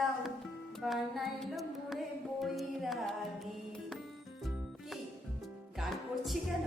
লাউ বানাইলো মোরে বৈরাগী। কি গান করছি কেন?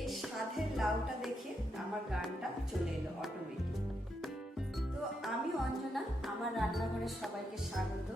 এই সাধের লাউটা দেখে আমার গানটা চলে এলো অটোমেটিক। তো আমি অঞ্জনা, আমার রান্নাঘরে সবাইকে স্বাগত।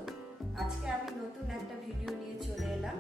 আজকে আমি নতুন একটা ভিডিও নিয়ে চলে এলাম।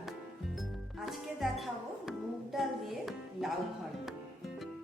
আজকে দেখাবো মুগ ডাল দিয়ে লাউ ঘন্ট।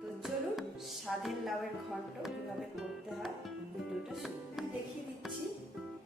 তো চলুন সাধের লাউয়ের ঘন্ট কিভাবে করতে হয় ভিডিওটা শুরু। দেখিয়ে দিচ্ছি,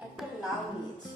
একটা লাউ নিয়েছি।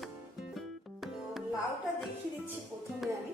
তো লাউটা দেখিয়ে দিচ্ছি। প্রথমে আমি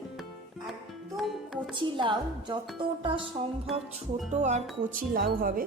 একদম কচি লাউ, যতটা সম্ভব ছোট আর কচি লাউ হবে।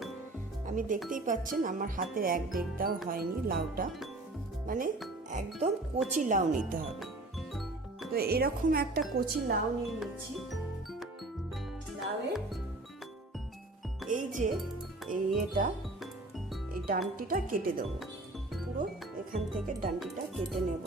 আমি দেখতেই পাচ্ছেন আমার হাতের এক ডেকটাও হয়নি লাউটা, মানে একদম কচি লাউ নিতে হবে। তো এরকম একটা কচি লাউ নিয়ে নিচ্ছি। লাউয়ের এই যে এই ডান্টিটা কেটে দেবো, পুরো এখান থেকে ডান্টিটা কেটে নেব।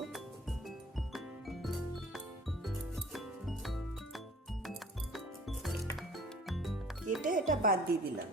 কেটে এটা বাদ দিয়ে দিলাম।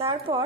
তারপর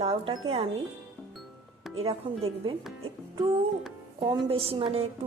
লাউটাকে আমি এরকম দেখবেন একটু কম বেশি, মানে একটু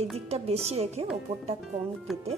এই দিকটা বেশি রেখে ওপরটা কম কেটে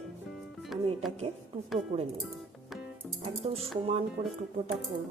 আমি এটাকে টুকরো করে নেব। একদম সমান করে টুকরোটা করব।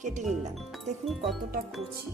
কেটে নিলাম, দেখুন কতটা কুচি।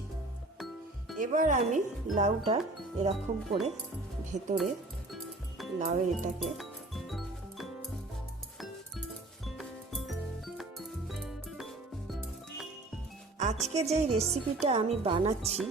এবার আমি লাউটা এরকম করে ভেতরে লাউয়ের এটাকে আজকে যেই রেসিপিটা আমি বানাচ্ছি,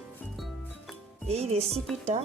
এই রেসিপিটা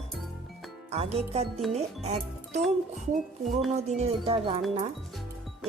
আগেকার দিনে একদম খুব পুরনো দিনের এটা রান্না।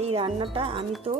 এই রান্নাটা আমি তো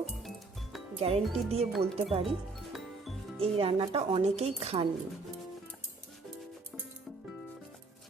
গ্যারেন্টি দিয়ে বলতে পারি এই রান্নাটা অনেকেই খাননি।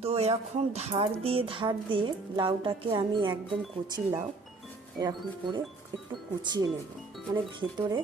তো এরকম ধার দিয়ে লাউটাকে আমি একদম কচি লাউ এরকম করে একটু কুচিয়ে নেব, মানে ভেতরে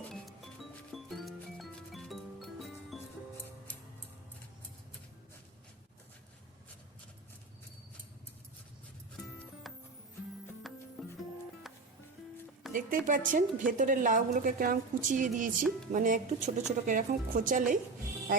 দেখতেই পাচ্ছেন ভেতরের লাউগুলোকে কেমন কুচিয়ে দিয়েছি, মানে একটু ছোট ছোট করে এরকম খোঁচালেই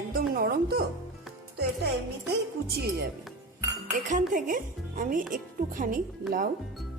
একদম নরম। তো এটা এমনিতেই কুচিয়ে যাবে। এখান থেকে আমি একটুখানি লাউ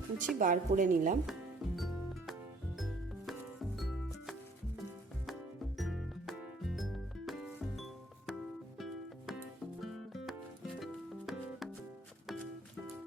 কুচি বার করে নিলাম।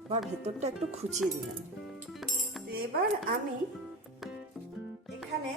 আবার ভেতরটা একটু খুঁচিয়ে দিলাম। এবার আমি এখানে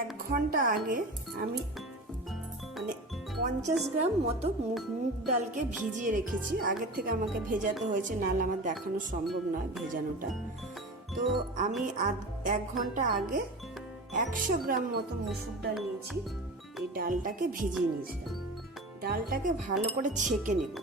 1 ঘন্টা আগে আমি মানে 50 গ্রাম মতো মুগ ডালকে ভিজিয়ে রেখেছি। আগের থেকে আমাকে ভেজাতে হয়েছে, নাহলে আমার দেখানো সম্ভব নয় ভেজানোটা। তো আমি 1 ঘন্টা আগে 100 গ্রাম মতো মুসুর ডাল নিয়েছি। এই ডালটাকে ভিজিয়ে নিয়েছিলাম। ডালটাকে ভালো করে ছেঁকে নেব।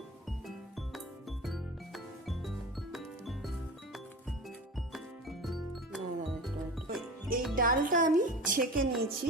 এই ডালটা আমি ছেঁকে নিয়েছি।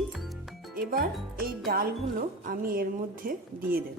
এবার এই ডালগুলো আমি এর মধ্যে দিয়ে দেব।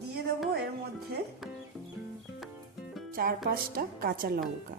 দিয়ে দেব এর মধ্যে 4-5টা কাঁচা লঙ্কা,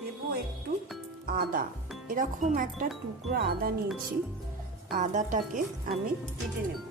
দেব একটু আদা। এরকম একটা টুকরো আদা নিয়েছি। আদাটাকে আমি কেটে নেব,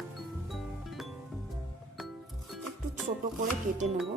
একটু ছোট করে কেটে নেব।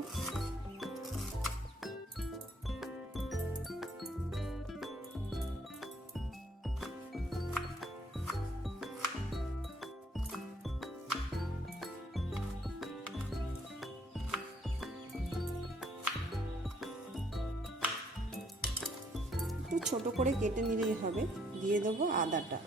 একটু ছোট করে কেটে নিলেই হবে। দিয়ে দেবো আদাটা।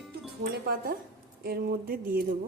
একটু ধনে পাতা এর মধ্যে দিয়ে দেবো।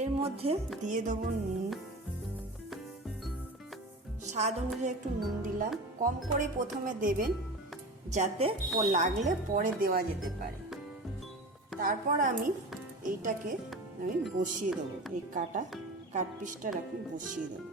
এর মধ্যে দিয়ে দেবো নুন, স্বাদ অনুযায়ী একটু নুন দিলাম। কম করে প্রথমে দেবেন যাতে লাগলে পরে দেওয়া যেতে পারে। তারপর আমি এইটাকে বসিয়ে দেবো, এই কাট পিসটা বসিয়ে দেবো।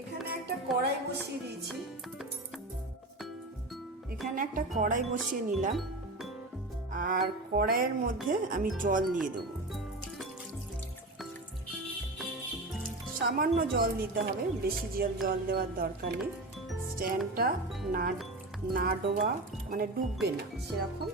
এখানে একটা কড়াই বসিয়ে দিয়েছি, এখানে একটা কড়াই বসিয়ে নিলাম, আর কড়াইয়ের মধ্যে আমি জল দিয়ে দেবো। সামান্য জল দিতে হবে, বেশি জল দেওয়ার দরকার নেই। স্ট্যান্ডটা না ডোবা মানে ডুববে না সেরকম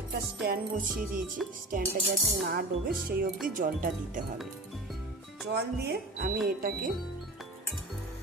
একটা স্ট্যান্ড বসিয়ে দিয়েছি। স্ট্যান্ডটা যাতে না ডোবে সেই অবধি জলটা দিতে হবে। জল দিয়ে আমি এটাকে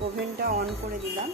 ওভেনটা অন করে দিলাম।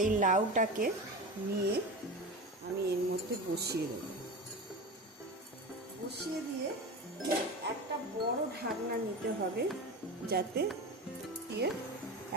এই লাউটাকে নিয়ে আমি এর মধ্যে বসিয়ে দেব। বসিয়ে দিয়ে একটা বড় ঢাকনা নিতে হবে, যাতে দিয়ে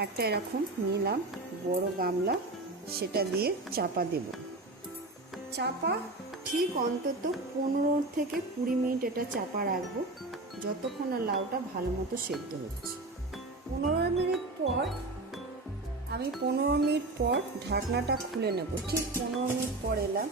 একটা এরকম নিলাম বড় গামলা, সেটা দিয়ে চাপা দেব। চাপা ঠিক অন্তত 15 থেকে 20 মিনিট এটা চাপা রাখবো, যতক্ষণ না লাউটা ভালো মতো সেদ্ধ হচ্ছে। 15 মিনিট পর আমি 15 মিনিট পর ঢাকনাটা খুলে নেব। ঠিক 15 মিনিট পর এলাম।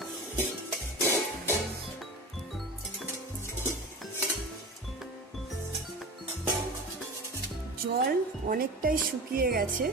জল অনেকটাই শুকিয়ে গেছে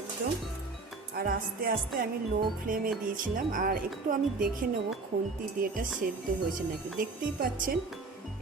একদম, আর আস্তে আস্তে আমি লো ফ্লেমে দিয়েছিলাম। আর একটু আমি দেখে নেব খুন্তি দিয়ে এটা সেদ্ধ হয়েছে নাকি। দেখতেই পাচ্ছেন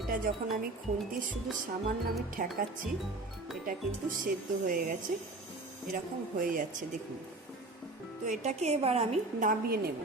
এটা যখন আমি খুন্তি শুধু সামান্য আমি ঠেকাচ্ছি, এটা কিন্তু সেদ্ধ হয়ে গেছে, এরকম হয়ে যাচ্ছে দেখুন। তো এটাকে এবার আমি নামিয়ে নেব।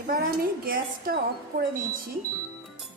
এবার আমি গ্যাসটা অফ করে দিয়েছি,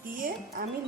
দিয়ে আমি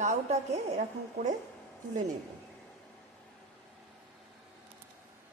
লাউটাকে এরকম করে তুলে নেব,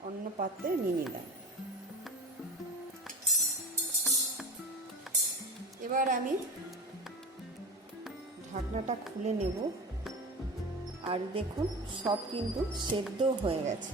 অন্য পাত্রে নিয়ে নিলাম। এবার আমি ঢাকনাটা খুলে নেব, আর দেখুন সব কিন্তু সেদ্ধ হয়ে গেছে।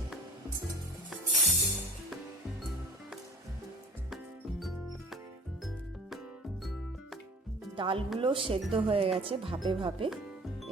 ডালগুলো সেদ্ধ হয়ে গেছে ভাপে ভাপে,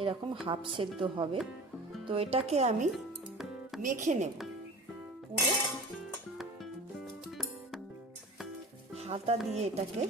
এরকম হাফ সেদ্ধ হবে। তো এটাকে আমি মেখে নেব পুরো, হাতা দিয়ে এটাকে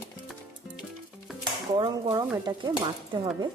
গরম গরম এটাকে মাখতে হবে।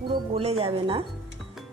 পুরো গলে যাবে না,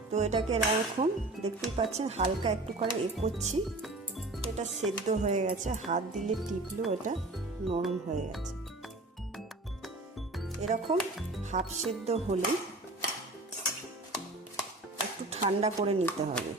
তো এটাকে এরকম দেখতেই পাচ্ছেন হালকা একটু করে করছি, এটা সেদ্ধ হয়ে গেছে। হাত দিলে টিপলেও এটা নরম হয়ে গেছে। এরকম হাফ সেদ্ধ হলে একটু ঠান্ডা করে নিতে হবে।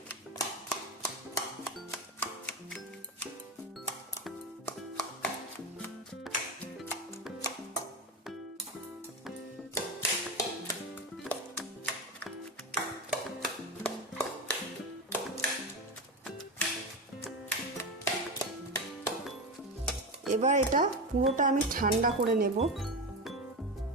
এবার এটা পুরোটা আমি ঠান্ডা করে নেব।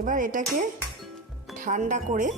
এবার এটাকে ঠান্ডা করে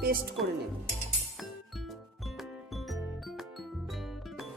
পেস্ট করে নেব।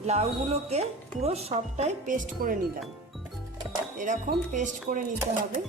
লাউগুলোকে পুরো সবটাই পেস্ট করে নিলাম, এরকম পেস্ট করে নিতে হবে।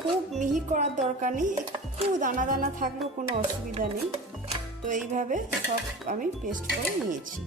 খুব মিহি করার দরকার নেই, একটু দানা দানা থাকলেও কোনো অসুবিধা নেই। তো এইভাবে সব আমি পেস্ট করে নিয়েছি।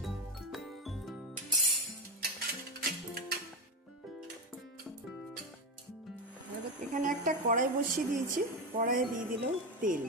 এখানে একটা কড়াই বসিয়ে দিয়েছি, কড়াইয়ে দিয়ে দিল তেল।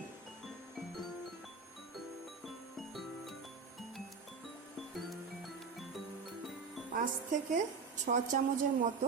পাঁচ থেকে ছ চামচের মতো,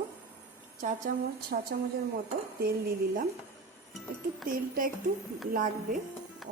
4 চামচের মতো তেল দিয়ে দিলাম। একটু তেলটা একটু লাগবে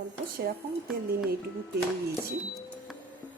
অল্প, সেরকম তেল দিন, এইটুকু তেল দিয়েছি।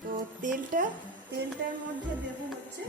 তো তেলটার মধ্যে দেবো হচ্ছে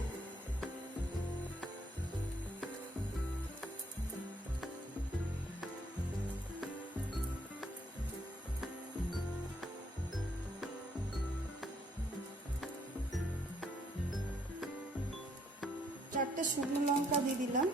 4টে শুকনো লঙ্কা দিয়ে দিলাম।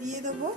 দিয়ে দেবো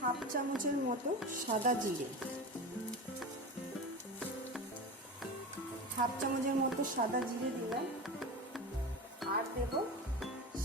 হাফ চামচের মতো সাদা জিরে, হাফ চামচের মতো সাদা জিরে দিলাম। আর দেব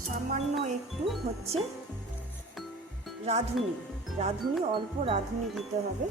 সামান্য একটু হচ্ছে রাঁধুনি, অল্প রাঁধুনি দিতে হবে,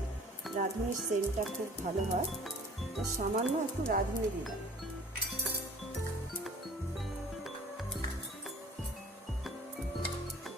রাঁধুনির সেন্টটা খুব ভালো হয়। তো সামান্য একটু রাঁধুনি দিলাম।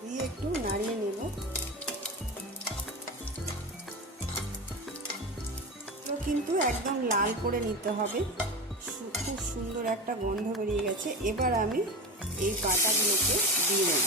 দিয়ে একটু নাড়িয়ে নেব। তো কিন্তু একদম লাল করে নিতে হবে। খুব সুন্দর একটা গন্ধ বেরিয়ে গেছে। এবার আমি এই বাটাগুলোকে দিয়ে দেব।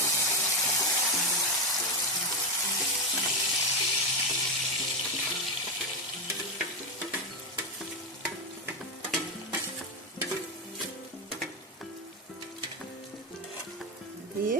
দিয়ে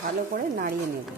ভালো করে নাড়িয়ে নেব।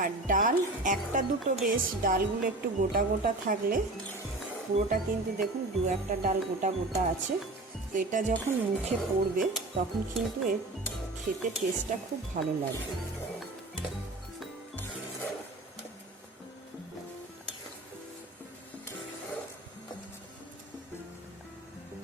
আর ডাল একটা দুটো বেশ, ডালগুলো একটু গোটা গোটা থাকলে, পুরোটা কিন্তু দেখুন 2-1টা ডাল গোটা গোটা আছে। তো এটা যখন মুখে পড়বে তখন কিন্তু এর খেতে টেস্টটা খুব ভালো লাগবে।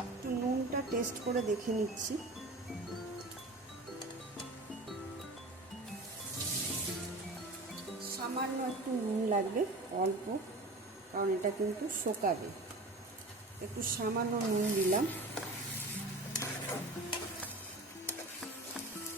একটু নুনটা টেস্ট করে দেখে নিচ্ছি। সামান্য একটু নুন লাগবে, অল্প, কারণ এটা কিন্তু শোকাবে। একটু সামান্য নুন দিলাম।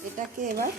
এটাকে এবার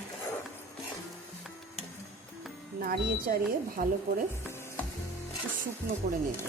নাড়িয়ে চাড়িয়ে ভালো করে একটু শুকনো করে নেব।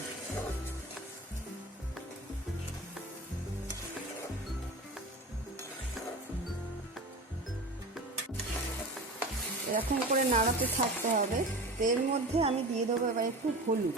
এরকম করে নাড়াতে থাকতে হবে। তো এর মধ্যে আমি দিয়ে দেবো এবার একটু হলুদ।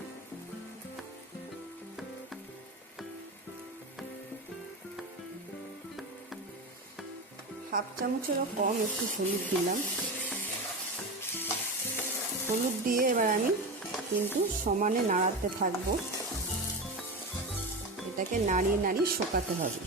হাফ চামচেরও কম একটু হলুদ দিলাম। হলুদ দিয়ে এবার আমি কিন্তু সমানে নাড়াতে থাকবো। এটাকে নাড়িয়ে নাড়িয়ে শোকাতে হবে।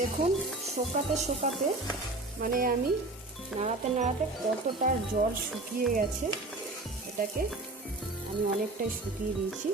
দেখুন শোকাতে শোকাতে মানে আমি নাড়াতে নাড়াতে কতটা জল শুকিয়ে গেছে। এটাকে আমি অনেকটাই শুকিয়ে দিয়েছি।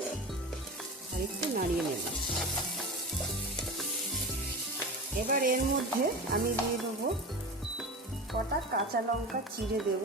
আর একটু নাড়িয়ে নেব। এবার এর মধ্যে আমি দিয়ে দেবো কটা কাঁচা লঙ্কা চিড়ে দেব।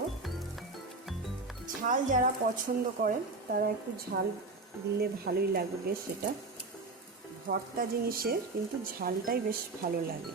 ঝাল যারা পছন্দ করেন তারা একটু ঝাল দিলে ভালোই লাগবে। সেটা ভর্তা জিনিসে কিন্তু ঝালটাই বেশ ভালো লাগে।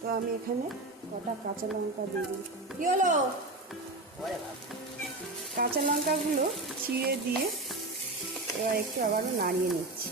তো আমি এখানে কটা কাঁচা লঙ্কা দিয়ে দিই। কি হলো? কাঁচা লঙ্কাগুলো চিড়ে দিয়ে এবার একটু আবারও নাড়িয়ে নিচ্ছি।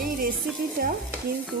এই রেসিপিটা কিন্তু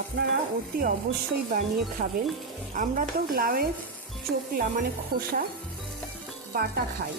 আপনারা অতি অবশ্যই বানিয়ে খাবেন। আমরা তো লাউয়ের চোকলা মানে খোসা বাটা খাই।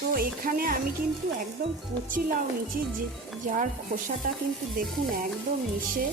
তো এখানে আমি কিন্তু একদম কচি লাউ নিচ্ছি, যার খোসাটা কিন্তু দেখুন একদম মিশে,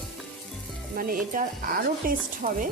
মানে এটা আরও টেস্ট হবে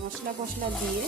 মশলা ফসলা দিয়ে।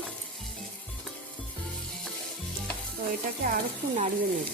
তো এটাকে আর একটু নাড়িয়ে নেব।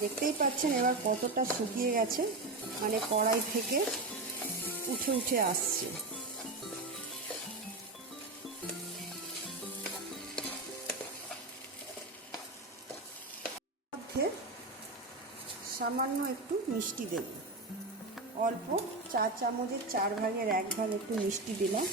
দেখতেই পাচ্ছেন এবার কতটা শুকিয়ে গেছে, মানে কড়াই থেকে উঠে উঠে আসছে। মধ্যে সামান্য একটু মিষ্টি দেব, অল্প 4 চামচের 4 ভাগের 1 ভাগ একটু মিষ্টি দিলাম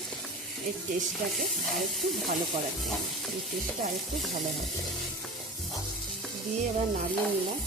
এর টেস্টটাকে আরেকটু ভালো করার জন্য। এই টেস্টটা আরেকটু ভালো হবে। দিয়ে এবার নাড়িয়ে নিলাম।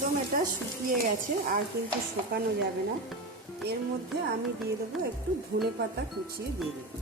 একদম এটা শুকিয়ে গেছে, আর কিন্তু শুকানো যাবে না। এর মধ্যে আমি দিয়ে দেবো একটু ধনেপাতা কুচিয়ে দিয়ে দেবো।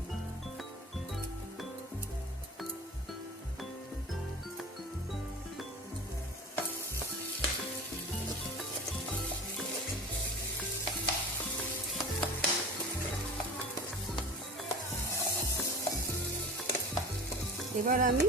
এবার আমি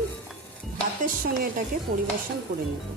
ভাতের সঙ্গে এটাকে পরিবেশন করে নেব।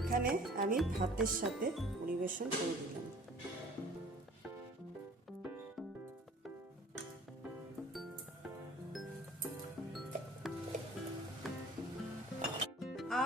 এখানে আমি ভাতের সাথে পরিবেশন করে দিলাম।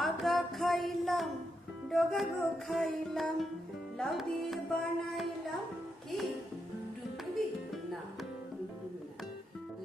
আগা খাইলাম ডগা গো খাইলাম, লাউ দিয়ে বানাইলাম কি টুকটুকি, না টুকটুকি না,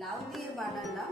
লাউ দিয়ে বানালাম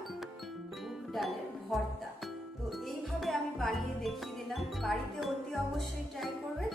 মুগ ডালের ভর্তা। তো এইভাবে আমি বানিয়ে দেখিয়ে দিলাম, বাড়িতে অতি অবশ্যই ট্রাই করবেন।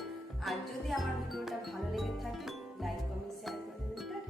আর যদি আমার ভিডিওটা ভালো লেগে থাকে লাইক কমেন্ট শেয়ার করে দেবেন।